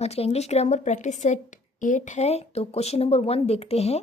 आज का English grammar practice set 8 है। तो क्वेश्चन नंबर 1 देखते हैं।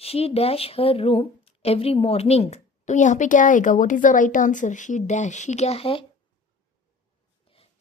She dash her room every morning. तो यहाँ पे क्या आएगा? What is the right answer? She dash, she क्या है?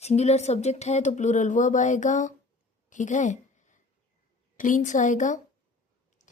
सिंगुलर सब्जेक्ट है तो प्लूरल वर्ब आएगा, ठीक है। क्लीन्स आएगा,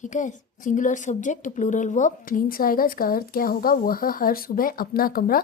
ठीक है। सिंगुलर सब्जेक्ट तो प्लूरल वर्ब क्लीन्स आएगा। इसका अर्थ क्या होगा? वह हर सुबह अपना कमरा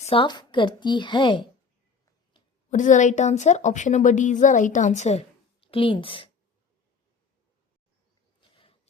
साफ करती है। What is the right answer? Option number D is the right answer. Cleans.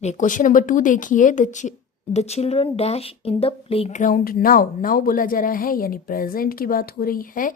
Question number 2 देखिए। The children dash in the playground now. Now बोला जा रहा है यानी प्रेजेंट की बात हो रही है।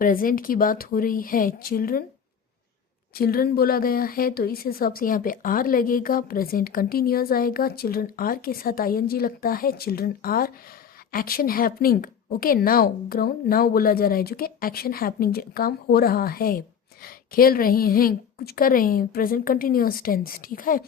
प्रेजेंट की बात हो रही है। चिल्ड्रन बोला गया है तो इस हिसाब से यहाँ पे आर लगेगा। प्रेजेंट कंटिन्यूअस आएगा। चिल्ड्रन आर के साथ आईएनजी लगता है। Children are action happening. Okay, now ground now बोला जा रहा है जो कि एक्शन हैपनिंग, काम हो रहा है, खेल रहे हैं, कुछ कर रहे हैं। प्रेजेंट कंटिन्यूअस टेंस, ठीक है।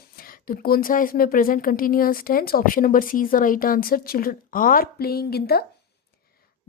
तो कौन सा है इसमें present continuous tense? Option number C is the right answer. Children are playing in the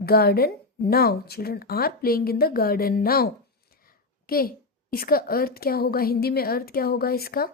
garden now. Children are playing in the garden now. Okay, इसका अर्थ क्या होगा? हिंदी में अर्थ क्या होगा इसका?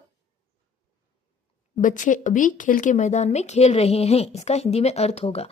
बच्चे अभी खेल के मैदान में खेल रहे हैं, इसका हिंदी में अर्थ होगा।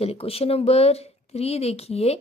चलिए क्वेश्चन नंबर 3 देखिए।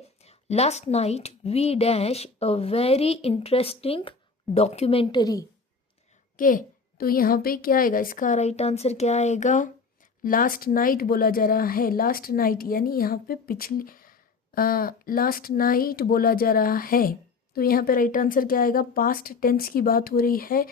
Last night we dash a very interesting documentary. Okay, तो यहाँ पे क्या आएगा? इसका राइट आंसर क्या आएगा? लास्ट नाइट बोला जा रहा है। लास्ट नाइट यानी यहाँ पे पिछली लास्ट नाइट बोला जा रहा है तो यहाँ पे राइट आंसर क्या आएगा? पास्ट टेंस की बात हो रही है।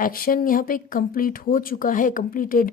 एक्शन यहाँ पे कंप्लीट हो चुका है, कंप्लीटेड।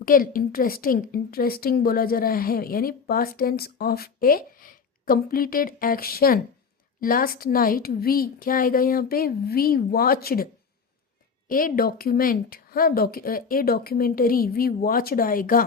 ओके, इंटरेस्टिंग बोला जा रहा है यानी past tense of a completed action. Last night we क्या आएगा यहाँ पे? वी वॉच्ड ए डॉक्यूमेंट, हाँ ए डॉक्यूमेंटरी, वी वॉच्ड आएगा।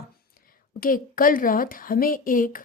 ओके, कल रात हमने एक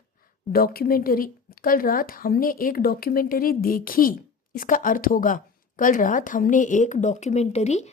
डॉक्यूमेंटरी देखी, इसका अर्थ होगा कल रात हमने एक डॉक्यूमेंटरी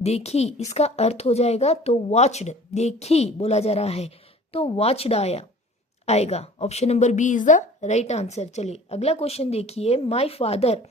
देखी, इसका अर्थ हो जाएगा तो वॉच्ड, देखी बोला जा रहा है तो वॉच्ड आएगा। Option number B is the right answer. चलिए अगला क्वेश्चन देखिए। My father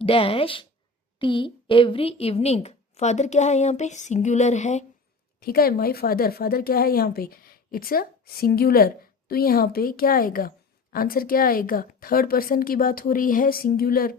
dash T every evening. Father क्या है यहाँ पे? सिंगुलर है, ठीक है। माय फादर क्या है यहाँ पे? It's a singular. तो यहाँ पे क्या आएगा? आंसर क्या आएगा? थर्ड पर्सन की बात हो रही है, singular.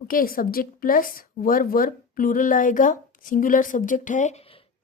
Okay, subject plus verb plural आएगा। सिंगुलर सब्जेक्ट है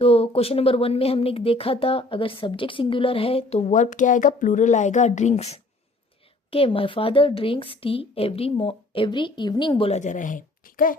तो क्वेश्चन नंबर 1 में हमने देखा था अगर सब्जेक्ट सिंगुलर है तो वर्ब क्या आएगा? प्लूरल आएगा, drinks. Okay, my father drinks T every evening बोला जा रहा है, ठीक है।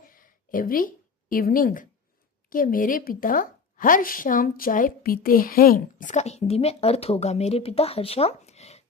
एवरी इवनिंग कि मेरे पिता हर शाम चाय पीते हैं, इसका हिंदी में अर्थ होगा मेरे पिता हर शाम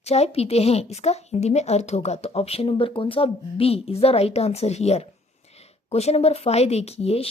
चाय पीते हैं, इसका हिंदी में अर्थ होगा। तो ऑप्शन नंबर कौन सा? B is the right answer here. Question number 5 देखिए।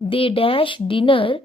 They dash dinner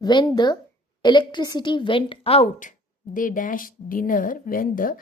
when the electricity went out. They dash dinner when the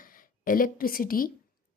electricity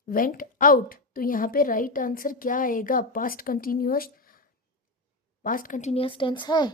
went out. तो यहाँ पे राइट आंसर क्या आएगा? पास्ट कंटिन्यूअस टेंस है,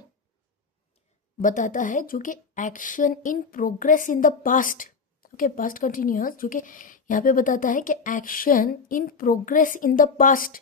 बताता है जो कि action in progress in the past. Okay, past continuous जो कि यहाँ पे बताता है कि action in progress in the past.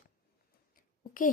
Okay,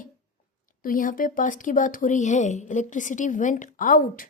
तो यहाँ पे पास्ट की बात हो रही है। इलेक्ट्रिसिटी वेंट आउट,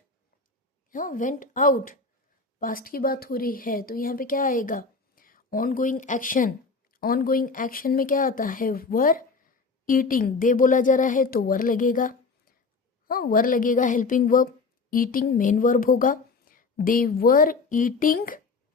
हाँ वेंट आउट, पास्ट की बात हो रही है तो यहाँ पे क्या आएगा? Ongoing action. ऑनगोइंग एक्शन में क्या आता है? Were eating. दे बोला जा रहा है तो वर लगेगा, हाँ वर लगेगा। Helping verb, eating main verb होगा। They were eating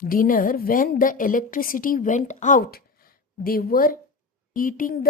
dinner when the electricity went out. They were eating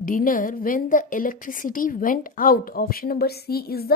dinner when the electricity went out. Option number C is the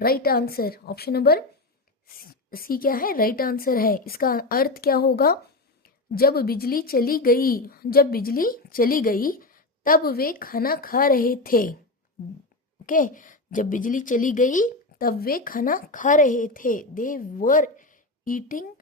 right answer. Option number C क्या है? Right answer है। इसका अर्थ क्या होगा? जब बिजली चली गई तब वे खाना खा रहे थे। ओके, जब बिजली चली गई तब वे खाना खा रहे थे। They were eating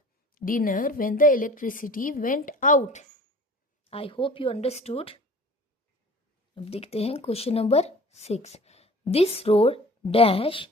dinner when the electricity went out. I hope you understood. अब देखते हैं question number 6। This road dash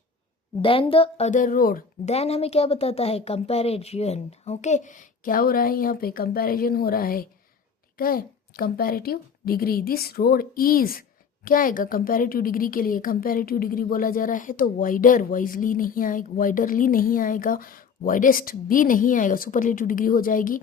then the other road. Then हमें क्या बताता है? कंपैरिजन। ओके, क्या हो रहा है यहाँ पे? कंपैरिजन हो रहा है, ठीक है। Comparative degree. This road is क्या आएगा कंपैरेटिव डिग्री के लिए? कंपैरेटिव डिग्री बोला जा रहा है तो वाइडर, वाइजली नहीं आएगा, वाइडरली नहीं आएगा, वाइडेस्ट भी नहीं आएगा, सुपरलेटिव डिग्री हो जाएगी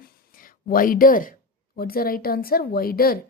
wider. What is the right answer? Wider.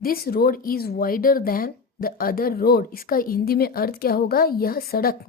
This road is wider than the other road. इसका हिंदी में अर्थ क्या होगा? यह सड़क,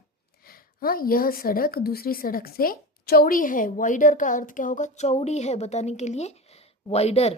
हाँ यह सड़क दूसरी सड़क से चौड़ी है। वाइडर का अर्थ क्या होगा? चौड़ी है बताने के लिए वाइडर।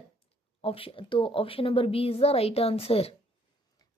ऑप्शन तो option number B is the right answer.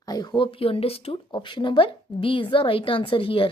I hope you understood. Option number B is the right answer here.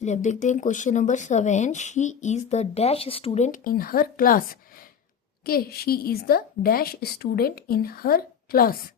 चलिए अब देखते हैं question number 7। She is the dash student in her class. Okay, she is the dash student in her class.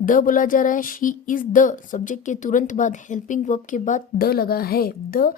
The बोला जा रहा है, she is the subject के तुरंत बाद हेल्पिंग वर्ब के बाद द लगा है। द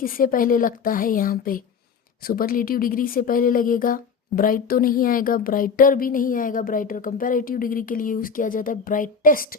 किससे पहले लगता है? यहाँ पे सुपरलेटिव डिग्री से पहले लगेगा। ब्राइट तो नहीं आएगा, ब्राइटर भी नहीं आएगा। ब्राइटर कंपैरेटिव डिग्री के लिए यूज किया जाता है, ब्राइटेस्ट।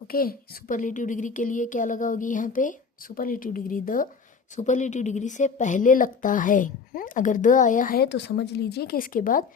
ओके, सुपरलेटिव डिग्री के लिए क्या लगा होगी यहाँ पे? Superlative degree. The superlative degree से पहले लगता है। अगर द आया है तो समझ लीजिए कि इसके बाद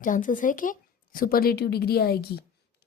चांसेस है कि सुपरलेटिव डिग्री आएगी।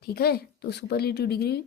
ठीक है, तो सुपरलेटिव डिग्री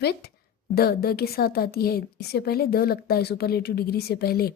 विथ द के साथ आती है, इससे पहले द लगता है सुपरलेटिव डिग्री से पहले।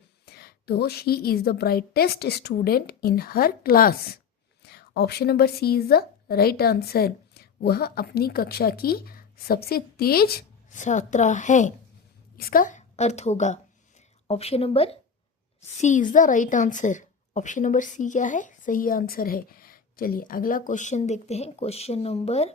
तो she is the brightest student in her class. Option number C is the right answer. वह अपनी कक्षा की सबसे तेज छात्रा है, इसका अर्थ होगा। Option number C is the right answer. Option number C क्या है? सही आंसर है। चलिए अगला क्वेश्चन देखते हैं। Question number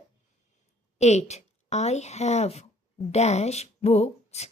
8। I have dash books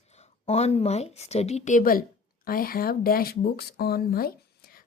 on my study table. I have dash books on my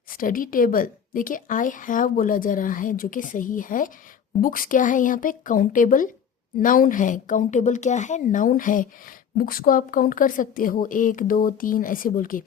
study table. देखिए आई हैव बोला जा रहा है जो कि सही है। बुक्स क्या है यहाँ पे? काउंटेबल नाउन है। काउंटेबल क्या है? नाउन है। बुक्स को आप काउंट कर सकते हो 1 2 3 ऐसे बोल के।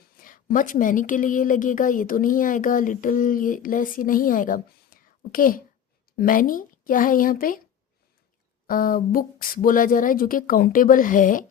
मच मैनी के लिए लगेगा, ये तो नहीं आएगा। लिटिल ये लेस ये नहीं आएगा। ओके, मैनी क्या है यहाँ पे? बुक्स बोला जा रहा है जो कि काउंटेबल है।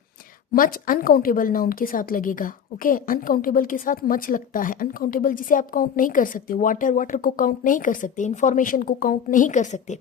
मच अनकाउंटेबल नाउन के साथ लगेगा। ओके, अनकाउंटेबल के साथ मच लगता है। अनकाउंटेबल जिसे आप काउंट नहीं कर सकते, वाटर को काउंट नहीं कर सकते, इंफॉर्मेशन को काउंट नहीं कर सकते,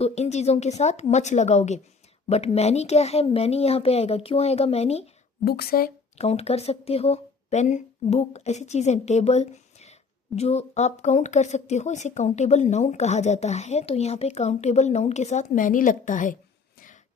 तो इन चीज़ों के साथ मच लगाओगे। बट मैनी क्या है? मैनी यहाँ पे आएगा। क्यों आएगा मैनी? बुक्स है, काउंट कर सकते हो। पेन, बुक ऐसी चीज़ें, टेबल जो आप काउंट कर सकते हो, इसे काउंटेबल नाउन कहा जाता है। तो यहाँ पे काउंटेबल नाउन के साथ मैनी लगता है।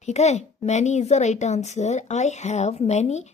ठीक है, many is the right answer. I have many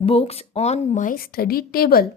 books on my study table.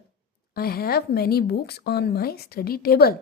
I have many books on my study table.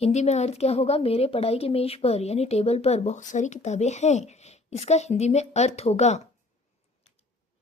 Hindi में अर्थ क्या होगा? मेरे पढ़ाई की मेज पर यानी टेबल पर बहुत सारी किताबें हैं, इसका हिंदी में अर्थ होगा।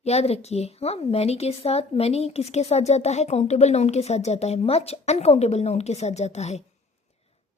याद रखिए। हाँ, मैनी के साथ, मैनी किसके साथ जाता है? काउंटेबल नाउन के साथ जाता है। मच अनकाउंटेबल नाउन के साथ जाता है।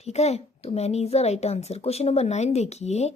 ठीक है, तो many is the right answer. Question number 9 देखिए।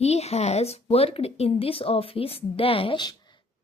He has worked in this office dash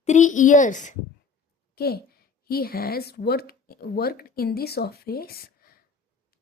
3 years। Okay, he has worked in this office.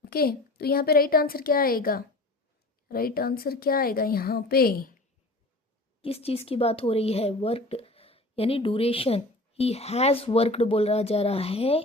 Okay, तो यहाँ पे राइट आंसर क्या आएगा? राइट आंसर क्या आएगा यहाँ पे? किस चीज़ की बात हो रही है? वर्कड यानी ड्यूरेशन। ही हैज़ वर्कड बोला जा रहा है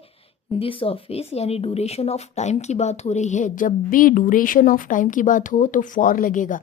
इन दिस ऑफिस, यानी ड्यूरेशन ऑफ टाइम की बात हो रही है। जब भी ड्यूरेशन ऑफ टाइम की बात हो तो फॉर लगेगा।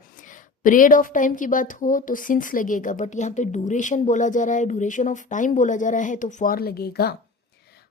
पीरियड ऑफ टाइम की बात हो तो सिंस लगेगा। बट यहाँ पे ड्यूरेशन बोला जा रहा है, ड्यूरेशन ऑफ टाइम बोला जा रहा है तो फॉर लगेगा।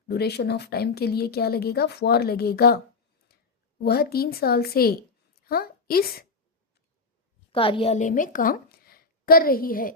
ड्यूरेशन ऑफ टाइम के लिए क्या लगेगा? फॉर लगेगा। वह 3 साल से हाँ इस कार्यालय में काम कर रही है।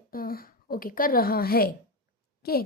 ओके, कर रहा है। के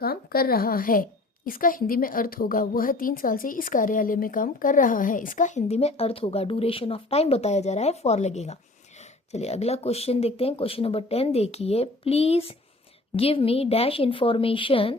काम कर रहा है, इसका हिंदी में अर्थ होगा वह 3 साल से इस कार्यालय में काम कर रहा है। इसका हिंदी में अर्थ होगा। ड्यूरेशन ऑफ टाइम बताया जा रहा है, फॉर लगेगा। चलिए अगला क्वेश्चन देखते हैं। क्वेश्चन नंबर 10 देखिए। Please give me dash information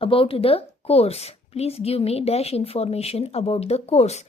about the course. Please give me dash information about the course.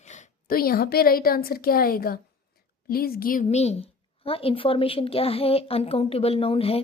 तो यहाँ पे राइट आंसर क्या आएगा? प्लीज गिव मी। हाँ, इंफॉर्मेशन क्या है? अनकाउंटेबल नाउन है,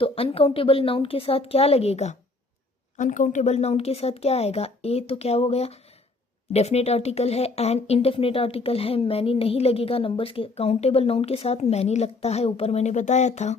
तो अनकाउंटेबल नाउन के साथ क्या लगेगा? अनकाउंटेबल नाउन के साथ क्या आएगा? ए तो क्या हो गया? डेफिनेट आर्टिकल है एंड इनडेफिनेट आर्टिकल है। मैनी नहीं लगेगा। नंबर्स के काउंटेबल नाउन के साथ मैनी लगता है, ऊपर मैंने बताया था।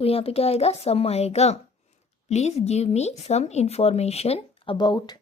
तो यहाँ पे क्या आएगा? सम आएगा। Please give me some information about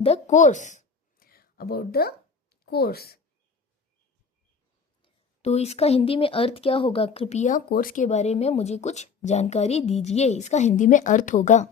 the course. About the course. तो इसका हिंदी में अर्थ क्या होगा? कृपया कोर्स के बारे में मुझे कुछ जानकारी दीजिए, इसका हिंदी में अर्थ होगा।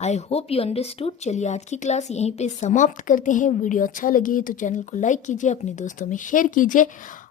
आई होप यू अंडरस्टूड। चलिए आज की क्लास यहीं पे समाप्त करते हैं। वीडियो अच्छा लगे तो चैनल को लाइक कीजिए, अपने दोस्तों में शेयर कीजिए,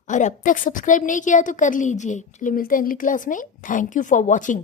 और अब तक सब्सक्राइब नहीं किया तो कर लीजिए। चलिए मिलते हैं अगली क्लास में। Thank you for watching.